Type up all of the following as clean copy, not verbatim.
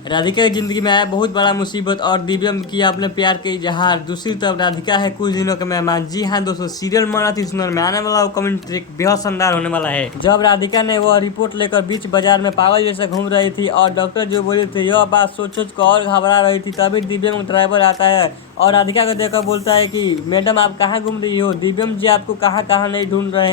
राधिका की जिंदगी में आया बहुत बड़ा मुसीबत और दिव्यम किया अपने प्यार के इजहार। दूसरी तरफ राधिका है कुछ दिनों के मेहमान। जी हाँ दोस्तों, सीरियल मराठी सुनर में आने वाला वो कमेंट एक बेहद शानदार होने वाला है। जब राधिका ने वह रिपोर्ट लेकर बीच बाजार में पागल जैसे घूम रही थी और डॉक्टर जो बोले थे यह बात सोच सोच कर और घबरा रही थी, तभी दिव्यम ड्राइवर आता है और राधिका को देखकर बोलता है कि मैडम आप कहाँ घूम रही हो, दिव्यम जी आपको कहाँ कहाँ नहीं ढूंढ रहे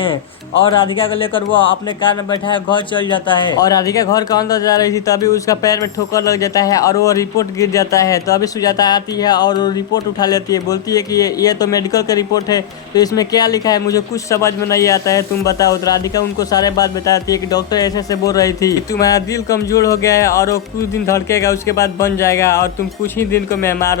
हैं। और राधिका को लेकर वो अपने कार में बैठा है घर चल जाता है और राधिका घर के अंदर जा रही थी, तभी उसका पैर में ठोकर लग जाता है और वो रिपोर्ट गिर जाता है। तभी सुजाता आती है और वो रिपोर्ट उठा लेती है, बोलती है कि ये तो मेडिकल का रिपोर्ट है, तो इसमें क्या लिखा है मुझे कुछ समझ में नहीं आता है, तुम बताओ। तो राधिका उनको सारे बात बताती है कि डॉक्टर ऐसे ऐसे बोल रही थी कि तुम्हारा दिल कमजोर हो गया है और वो कुछ दिन धड़केगा, उसके बाद बन जाएगा और तुम कुछ ही दिन को मेहमान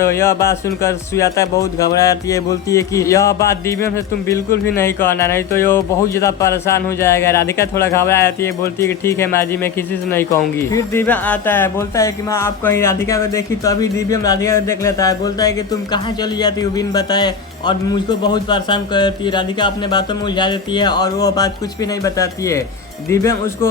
हो। यह बात सुनकर सुजाता बहुत घबरा जाती है, बोलती है कि यह बात दिव्यम से तुम बिल्कुल भी नहीं कहना, नहीं तो ये बहुत ज्यादा परेशान हो जाएगा। राधिका थोड़ा घबरा जाती है, बोलती है कि ठीक है माँ जी, मैं किसी से नहीं कहूंगी। फिर दिव्यम आता है, बोलता है कि माँ आप कहीं राधिका को देखी, तो अभी दिव्यम राधिका को देख लेता है, बोलता है कि तुम कहाँ चली जाती हो बिन बताए और मुझको बहुत परेशान करती है। राधिका अपने बातों में उलझा देती है और वो बात कुछ भी नहीं बताती है। दिव्यम उसको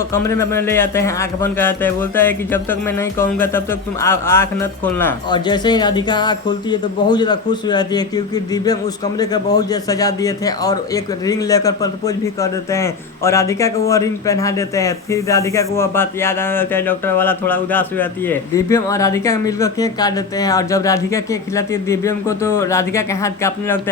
कमरे में अपने ले जाते हैं, आंख बंद कराते हैं, बोलता है कि जब तक मैं नहीं कहूँगा तब तक तुम आंख मत खोलना। और जैसे ही राधिका आंख खोलती है तो बहुत ज़्यादा खुश हो जाती है, क्योंकि दिव्यम उस कमरे का बहुत ज़्यादा सजा दिए थे और एक रिंग लेकर प्रपोज भी कर देते हैं और राधिका को वो रिंग पहना देते हैं। फिर राधिका को वह बात याद आने लगता है, डॉक्टर वाला थोड़ा उदास हो जाती है। दिव्यम और राधिका मिलकर केक काट देते हैं और जब राधिका केक खिलाती है दिव्यम को, तो राधिका का हाथ कांपने लगता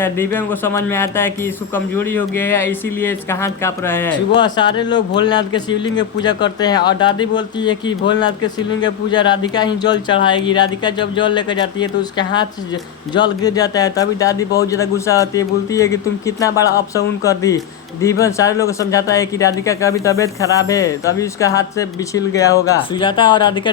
है। दिव्यम को समझ में आता है कि इसको कमजोरी हो गई है, इसीलिए इसका हाथ कांप रहे हैं। सुबह सारे लोग भोलेनाथ के शिवलिंग की पूजा करते हैं और दादी बोलती है कि भोलेनाथ के शिवलिंग की पूजा राधिका ही जल चढ़ाएगी। राधिका जब जल लेकर जाती है तो उसके हाथ से जल गिर जाता है, तभी दादी बहुत ज़्यादा गुस्सा होती है, बोलती है कि तुम कितना बड़ा अपशगुन कर दी। दिव्यम सारे लोग को समझाता है कि राधिका का भी तबीयत खराब है, तभी उसका हाथ से बिछिल गया होगा। सुजाता और राधिका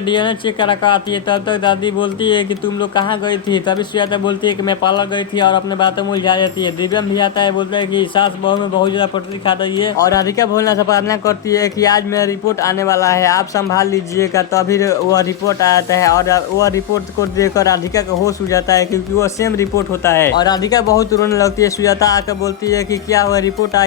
डीएनए चेक करा कर आती है, तब तक दादी बोलती है कि तुम लोग कहाँ गई थी। तभी सुजाता बोलती है कि मैं पार्लर गई थी और अपने बातों में उलझा जाती है। दिव्यम भी आता है, बोलता है कि सास बहू में बहुत ज्यादा पटरी खा रही है और राधिका भोलेनाथ से प्रार्थना करती है कि आज मेरा रिपोर्ट आने वाला है, आप संभाल लीजिएगा। तभी वह रिपोर्ट आता है और वह रिपोर्ट को देखकर राधिका का होश उड़ जाता है, क्योंकि वह सेम रिपोर्ट होता है और राधिका बहुत रोने लगती है। सुजाता आकर बोलती है कि क्या हुआ, रिपोर्ट आ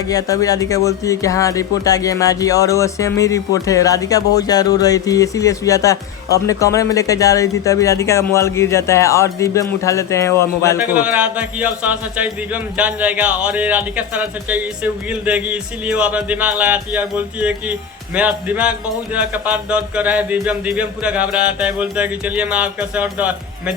गया। तभी राधिका बोलती है कि हाँ रिपोर्ट आ गया माँ जी, और वो सेम ही रिपोर्ट है। राधिका बहुत ज़्यादा रो रही थी, इसीलिए सुजाता अपने कमरे में लेकर जा रही थी, तभी राधिका का मोबाइल गिर जाता है और दिव्यम उठा लेते हैं वो मोबाइल को। लग रहा था कि अब सारा सच्चाई दिव्यम जान जाएगा और ये राधिका सारा सच्चाई इसे उगील देगी, इसीलिए वो अपना दिमाग लगाती है और बोलती है कि मेरा दिमाग बहुत ज़्यादा कपार दर्द कर रहा है। दिव्यम पूरा घबरा जाता है, बोलता है कि चलिए मैं आपका सर मैं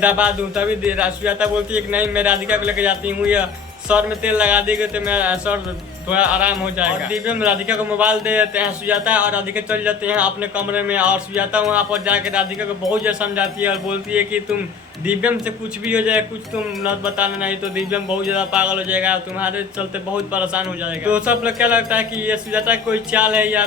दबा दूँ। तभी सुजाता बोलती है कि नहीं, मैं राधिका को लेकर जाती हूँ, या सर में तेल लगा देगी तो मेरा सर थोड़ा आराम हो जाएगा। और दिव्यम राधिका को मोबाइल दे देते हैं सुजाता और राधिका चल जाते हैं अपने कमरे में और सुजाता वहाँ पर जाकर राधिका को बहुत ज़्यादा समझाती है और बोलती है कि तुम दिव्यम से कुछ भी हो जाए, कुछ तुम न बताना, नहीं तो दिव्यम बहुत ज़्यादा पागल हो जाएगा, तुम्हारे चलते बहुत परेशान हो जाएगा। तो सब लोग क्या लगता है कि ये सुजाता कोई चाल है या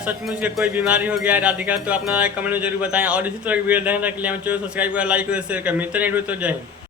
सचमुच के कोई बीमारी हो गया है राधिका, तो अपना कमेंट में जरूर बताएं और इसी तरह की वीडियो देखने के लिए हम चैनल सब्सक्राइब कर, लाइक और शेयर कर। मिलते हैं तो जय हिंद।